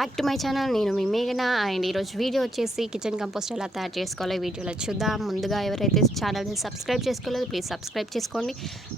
Back to my channel. నేను మీ మేఘన. And ఈరోజు వీడియో వచ్చేసి కిచెన్ కంపోస్ట్ ఎలా తయారు చేసుకోవాలో వీడియోలో చూద్దాం. ముందుగా ఎవరైతే ఛానల్ని సబ్స్క్రైబ్ చేసుకోలేదో ప్లీజ్ సబ్స్క్రైబ్ చేసుకోండి.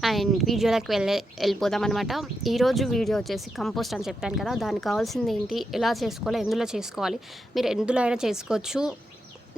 అండ్ వీడియోలోకి వెళ్ళిపోదాం అనమాట. ఈరోజు వీడియో వచ్చేసి కంపోస్ట్ అని చెప్పాను కదా, దానికి కావాల్సింది ఏంటి, ఎలా చేసుకోవాలి, ఎందులో చేసుకోవాలి. మీరు ఎందులో అయినా చేసుకోవచ్చు.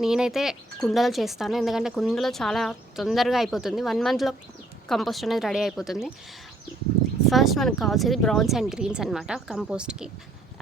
నేనైతే కుండలో చేస్తాను, ఎందుకంటే కుండలో చాలా తొందరగా అయిపోతుంది. 1 monthలో కంపోస్ట్ అనేది రెడీ అయిపోతుంది. ఫస్ట్ మనకు కావాల్సింది బ్రౌన్స్ అండ్ గ్రీన్స్ అనమాట కంపోస్ట్కి.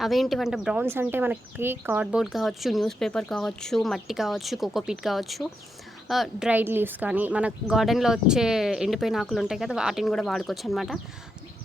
అవేంటివంటే బ్రౌన్స్ అంటే మనకి కార్డ్బోర్డ్ కావచ్చు, న్యూస్ పేపర్ కావచ్చు, మట్టి కావచ్చు, కోకోపీట్ కావచ్చు, డ్రైడ్ లీవ్స్ కానీ, మన గార్డెన్లో వచ్చే ఎండిపోయిన ఆకులు ఉంటాయి కదా, వాటిని కూడా వాడుకోవచ్చు అనమాట.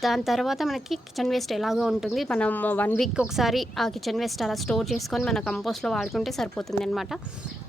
దాని తర్వాత మనకి కిచెన్ వేస్ట్ ఎలాగో ఉంటుంది, మనం 1 week ఒకసారి ఆ కిచెన్ వేస్ట్ అలా స్టోర్ చేసుకొని మన కంపోస్ట్లో వాడుకుంటే సరిపోతుంది అనమాట.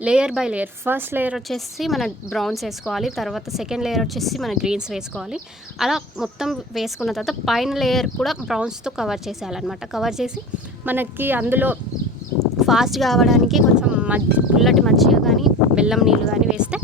Layer by layer, first layer వచ్చేసి మన బ్రౌన్స్ వేసుకోవాలి, తర్వాత సెకండ్ లేయర్ వచ్చేసి మన గ్రీన్స్ వేసుకోవాలి. అలా మొత్తం వేసుకున్న తర్వాత పైన లేయర్ కూడా బ్రౌన్స్తో కవర్ చేసేయాలన్నమాట. కవర్ చేసి మనకి అందులో ఫాస్ట్గా అవ్వడానికి కొంచెం పుల్లటి మజ్జిగ కానీ బెల్లం నీళ్ళు కానీ వేస్తే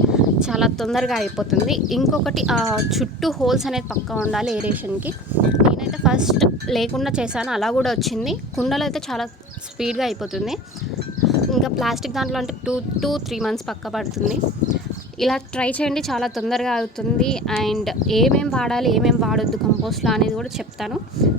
చాలా తొందరగా అయిపోతుంది. ఇంకొకటి చుట్టూ హోల్స్ అనేది పక్కా ఉండాలి ఏరేషన్కి. నేనైతే ఫస్ట్ లేకుండా చేశాను, అలా కూడా వచ్చింది. కుండలో అయితే చాలా స్పీడ్గా అయిపోతుంది. ఇంకా ప్లాస్టిక్ దాంట్లో అంటే 2 to 3 months పక్క పడుతుంది. ఇలా ట్రై చేయండి, చాలా తొందరగా అవుతుంది. అండ్ ఏమేమి వాడాలి, ఏమేమి వాడొద్దు కంపోస్ట్లో అనేది కూడా చెప్తాను.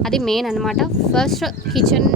అది మెయిన్ అనమాట. ఫస్ట్ కిచెన్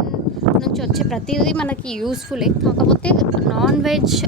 నుంచి వచ్చే ప్రతిదీ మనకి యూస్ఫుల్లే, కాకపోతే నాన్ వెజ్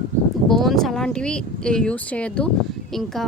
బోన్స్ అలాంటివి యూస్ చేయొద్దు. ఇంకా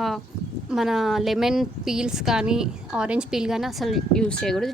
మన లెమన్ పీల్స్ కానీ, ఆరెంజ్ పీల్ కానీ అసలు యూస్ చేయకూడదు.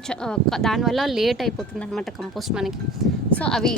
దానివల్ల లేట్ అయిపోతుంది అనమాట కంపోస్ట్ మనకి. సో అవి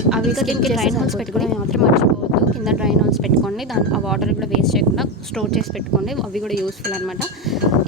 కింద డ్రైన్ హోల్స్ పెట్టుకుని మాత్రం మర్చిపోవద్దు. కింద డ్రైన్ హోల్స్ పెట్టుకోండి, ఆ వాటర్ కూడా వేస్ట్ చేయకుండా స్టోర్ చేసి పెట్టుకోండి. అవి కూడా యూస్ఫుల్ అనమాట.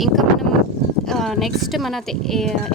ఇంకా మనం నెక్స్ట్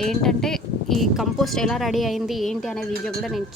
ఏంటంటే ఈ కంపోస్ట్ ఎలా రెడీ అయింది ఏంటి అనే వీడియో కూడా నేను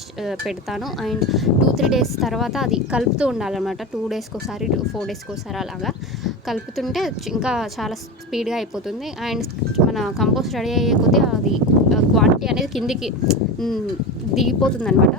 పెడతాను. అండ్ 2-3 days తర్వాత అది కలుపుతూ ఉండాలన్నమాట. 2 daysకి ఒకసారి 4 daysకి ఒకసారి అలాగా కలుపుతుంటే ఇంకా చాలా స్పీడ్గా అయిపోతుంది. అండ్ మన కంపోస్ట్ రెడీ అయ్యే కొద్దీ అది క్వాంటిటీ అనేది కిందికి దిగిపోతుంది అనమాట.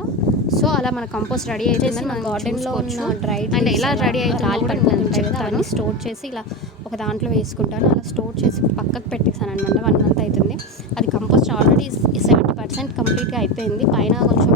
సో అలా మన కంపోస్ట్ రెడీ అయిపోయిందని మన గార్డెన్లో ఉన్న డ్రై అండ్ ఎలా రెడీ అవుతుంది చెప్తాను. స్టోర్ చేసి ఇలా ఒక దాంట్లో వేసుకుంటాను. అలా స్టోర్ చేసి పక్కకు పెట్టేసాను అనమాట. 1 month అవుతుంది. అది కంపోస్ట్ ఆల్రెడీ 70% కంప్లీట్గా అయిపోయింది. పైన కొంచెం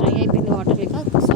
డ్రై అయిపోయింది వాటర్ లేక. సో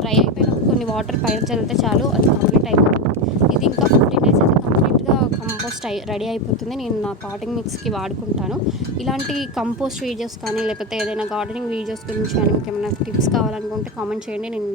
డ్రై అయిపోయినప్పుడు కొన్ని వాటర్ పైన చల్లితే చాలు, అది కంప్లీట్ అయిపోతుంది. ఇది ఇంకా 15 days అయితే కంప్లీట్గా కంపోస్ట్ రెడీ అయిపోతుంది. నేను నా పాటింగ్ మిక్స్కి వాడుకుంటాను. ఇలాంటి కంపోస్ట్ వీడియోస్ కానీ, లేకపోతే ఏదైనా గార్డెనింగ్ వీడియోస్ గురించి కానీ మీకు ఏమైనా టిప్స్ కావాలనుకుంటే కామెంట్ చేయండి, నేను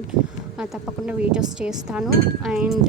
తప్పకుండా వీడియోస్ చేస్తాను. అండ్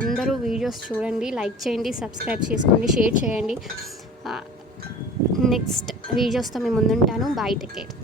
అందరూ వీడియోస్ చూడండి, లైక్ చేయండి, సబ్స్క్రైబ్ చేసుకోండి, షేర్ చేయండి. నెక్స్ట్ వీడియోస్తో మేము ముందుంటాను. Bye, take care.